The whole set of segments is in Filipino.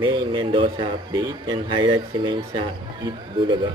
Main Mendoza update. Yan, highlight si Main sa Eat Bulaga.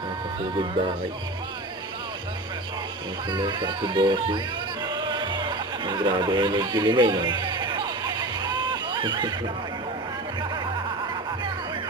Nasa sugod bahay. Yan si Main sa si Bossy. Ang grabe energy ni Main, no?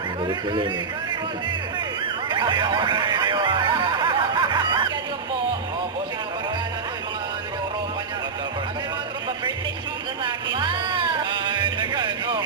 Ang galit ni Main, no?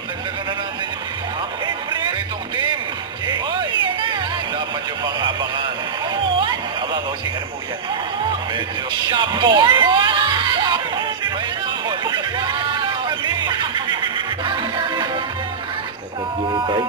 Dagdagan na natin yung Pritong team. Dapat yung pang-abangan. Aba, bossing, ano po yan? Medyo shopball. Dapat unified.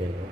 Yan, no?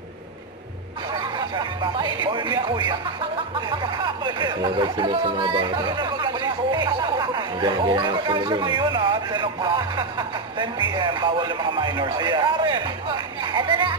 Sabay sila sa mga bata. Ang gagawin natin nila, no? 10 p.m. bawal yung mga minors. Ayan. Ito na.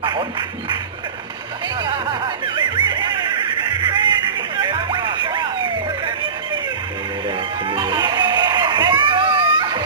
Ahon? Yan ang reaction nila.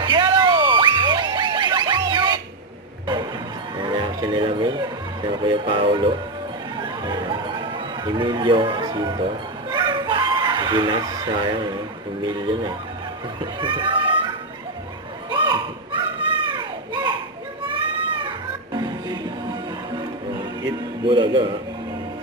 Yellow! Ang reaction nila, May. Sa Kuya Paolo. Emilio Asinto. Ginas, sayang, eh. Emilio na, eh. Eat Bulaga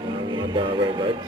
sa mga Dower Buds.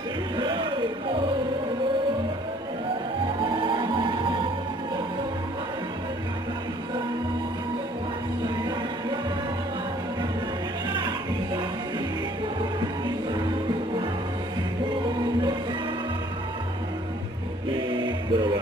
Eat Bulaga.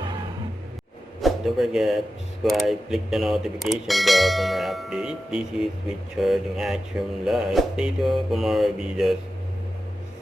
Don't forget to subscribe, click the notification bell for more updates. This is Richard ng Atrium Live. Stay tuned for more videos.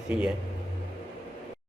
See ya.